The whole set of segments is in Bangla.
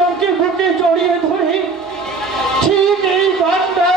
দুজনকে বুকে জড়িয়ে ধরে ঠিক এই গানটা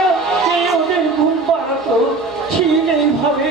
ওদের ঘুম পাড়াতো ঠিক এইভাবে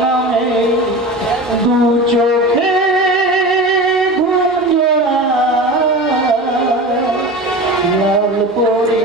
নামে দু চোখে ঘুম জোড়া লাল পরি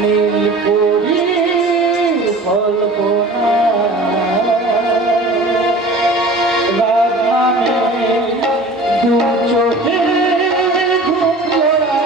নীল পরি কল্পনা রাত নামে দু চোখে ঘুম জোড়া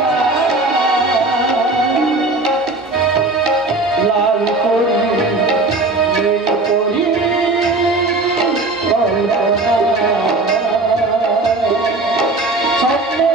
লাল পরি নীল পরি কল্পনা স্বপ্নে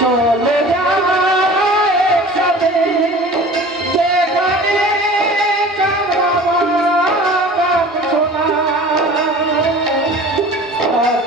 চলে যায় একসাথে যেখানে গান শোনা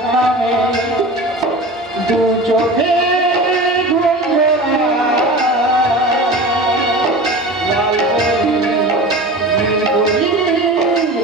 নামে দু চোখে ঘুম জোড়া লাল পরি নীল পরি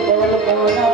কল্পনা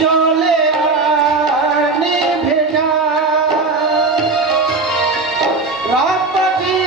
জলে আনি ভেজা রাপাজি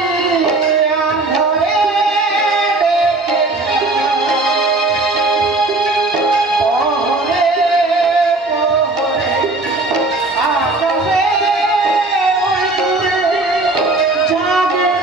আঁধারে ডেকে পহরে পহরে আকাশে ওই দূরে জাগে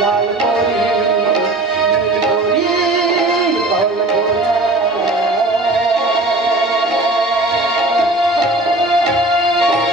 লাল পরি নীল পরি কল্পনা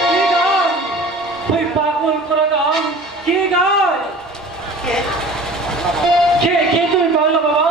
কি গান ওই পাগল করা গান কি গায় কে কে তুমি বলো বাবা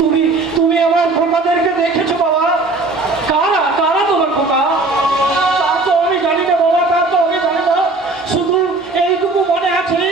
তুমি তুমি আমার খোকাদেরকে দেখেছো বাবা কারা কারা তোমার খোকা তা তো আমি জানি না বাবা তা তো আমি জানি না শুধু এইটুকু মনে আছে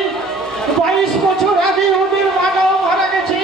22 বছর আগে ওদের মাটাও মারা গেছে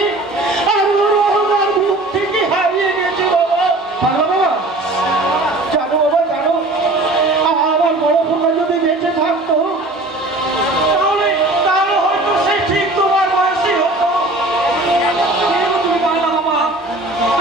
আর ওরা আমার মুখ থেকে হারিয়ে গেছে বাবা ভালো বাবা জানো বাবা জানো আমার বড় খোকা যদি বেঁচে থাকতো তাহলে তাহলে হয়তো সে ঠিক তোমার বয়সী হতো তুমি বাংলা বাবা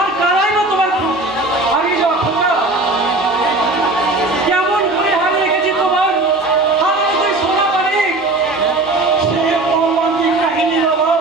আর কারাই না তোমার হারিয়ে যাওয়া খোকা কেমন করে হারিয়ে গেছি তোমার হারাই তুই সোনা মানিক সে মর্মান্তিক কাহিনী বাবা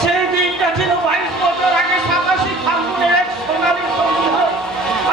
সেই দিনটা ছিল 22 বছর আগে 87 ফাল্গুনের এক সোনালী সন্ধ্যা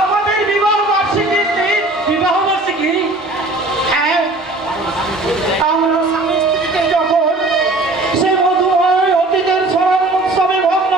আমাদের বিবাহ বার্ষিকীর দিন বিবাহ বার্ষিকী হ্যাঁ আমরা স্বামী স্ত্রীতে যখন সে মধুময় অতীতের স্মরণ উৎসবে ভগ্ন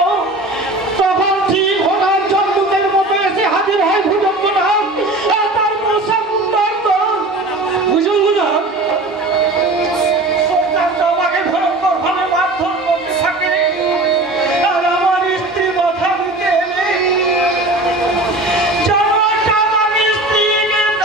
তখন ঠিক হঠাৎ জন্মদের মতো এসে হাজির হয় ভুজঙ্গনাথ আর তার পোশাক ভুজঙ্গনাথ আমাকে ভয়ঙ্কর ভাবে মারধর করতে থাকে আর আমার স্ত্রী মাথা দিতে এলে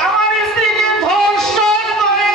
আমার স্ত্রীকে ধর্ষণ করে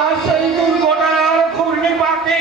আর সেই দুর্ঘটনার ঘূর্ণিপাকে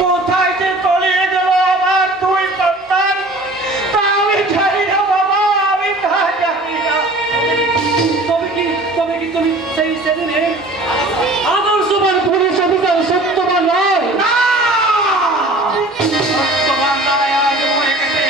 কোথায় যে তলিয়ে গেল আমার দুই সন্তান তা আমি জানি না বাবা আমি তা জানি না তবে কি তুমি সেই সেদিনে আদর্শবান পুলিশ অফিসার সত্যবান নয় সত্যবান নয় আজ মরে গেছে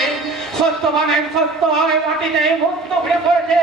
সত্যবানের সত্য হয়ে মাটিতে মুক্ত হয়ে পড়েছে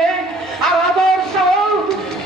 আর আদর্শ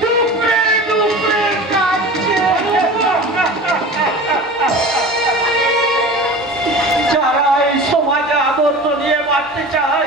ডুবরে ডুবরে কাঁদছে যারা এই সমাজে আদর্শ নিয়ে বাঁচতে চায়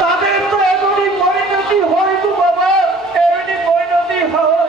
তাদের তো এমনই পরিণতি হয় তো বাবা এমনি পরিণতি হয়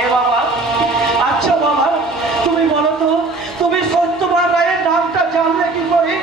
এ বাবা আচ্ছা বাবা তুমি বলো তো তুমি সত্যবান রায়ের নামটা জানলে কি করে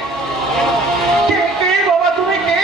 কে কে বাবা তুমি কে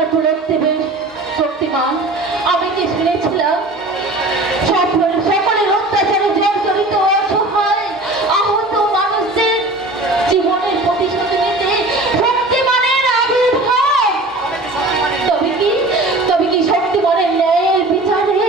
আপনার প্রলোভ দেবে শক্তিমান। আমি কি শুনেছিলাম সকলের অত্যাচারে জর্জরিত অসহায় আহত মানুষদের জীবনের প্রতিশোধ নিতে শক্তিমানের আবির্ভাব। তবে কি শক্তিমানের ন্যায়ের বিচারে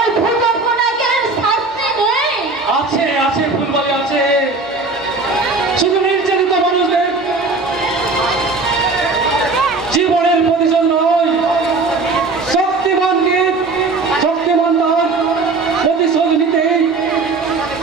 ওই ভূতঙ্গনাকের শাস্তি নেই? আছে আছে ফুলবাড়ি আছে। শুধু নির্যাতিত মানুষদের জীবনের প্রতিশোধ নয়, শক্তিমান তার প্রতিশোধ নিতে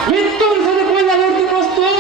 মৃত্যুর সাথে পয়লা লড়তে প্রস্তুত।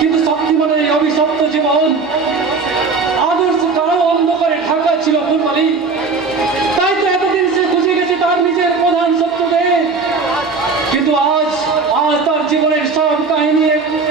কিন্তু শক্তিমানের এই অভিশপ্ত জীবন আদর্শ কারো অন্ধকারে ঢাকা ছিল ফুলবাড়ি। তাই তো এতদিন সে খুঁজে গেছে তার নিজের প্রধান শত্রুদের। কিন্তু আজ তার জীবনের সব কাহিনী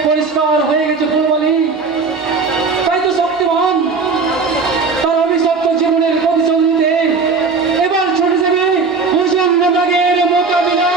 পরিষ্কার হয়ে গেছে ফুলবাড়ি। তাই তো শক্তিমান তার অভিশপ্ত জীবনের প্রতিশোধ নিতে এবার ছুটে যাবে ভূষণনাগের মোকাবিলা।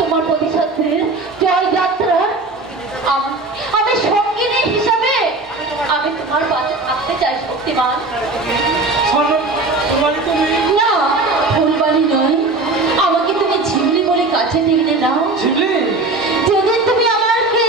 তোমার প্রতিশোধের জয়যাত্রা আমি সঙ্গিনী হিসাবে আমি তোমার পাশে থাকতে চাই শক্তিমান। না, ফুলবাড়ি নয়, আমাকে তুমি ঝিমলি বলে কাছে টেনে নাও। যেদিন তুমি আমাকে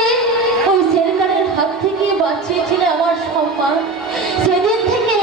ওই শেরখানের হাত থেকে বাঁচিয়েছিলে আমার সম্মান, সেদিন থেকে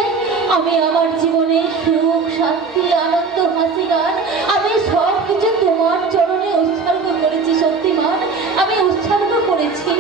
আমি আমার জীবনে সুখ শান্তি আনন্দ হাসি গান আমি সব কিছু তোমার চরণে উৎসর্গ করেছি শক্তিমান। আমি উৎসর্গ করেছি।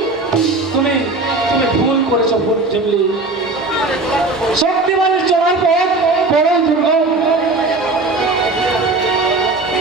তুমি ভুল করেছো ঝিমলি। শক্তিমানের চলার পথ বড় দুর্গম।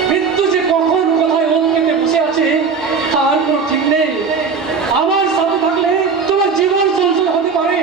মৃত্যু যে কখন কোথায় ওত পেতে বসে আছে তার কোনো ঠিক নেই। আমার সাথে থাকলে তোমার জীবন সংশয় হতে পারে।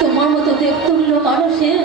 তোমার মতো দেবতুল্য মানুষের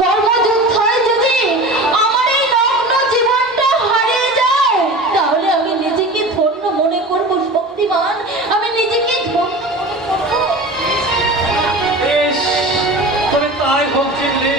কর্মযোদ্ধায় যদি আমার এই নগ্ন জীবনটা হারিয়ে যায়, তাহলে আমি নিজেকে ধন্য মনে করব শক্তিমান। আমি নিজেকে ধন্য মনে করব। বেশ, তবে তাই হোক ঝিমলি।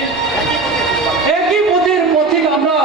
একই পথের পথিক আমরা।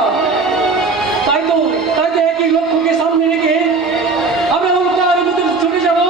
তাই তো একই লক্ষ্যকে সামনে রেখে আমরা উল্কার মতো ছুটে যাব।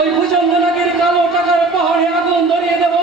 ওই ভূষণনাগের কালো টাকার পাহাড়ে আগুন ধরিয়ে দেব।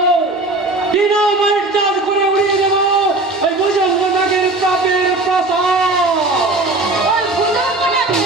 ডিনামাইট চার্জ করে উড়িয়ে দেব ওই ভূষণনাগের প্রাপের প্রাসাদ। ওই ভূতঙ্গনাকে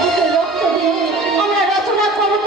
বুকে রক্ত দিয়ে আমরা রচনা করব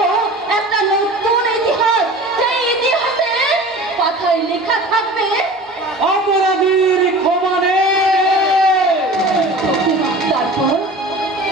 একটা নতুন ইতিহাস। সেই ইতিহাসে পাতায় লেখা থাকবে অপরাধীর ক্ষমা নেই।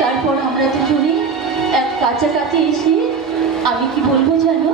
তারপর আমরা দুজনে এক কাছাকাছি এসে আমি কি বলবো জানো?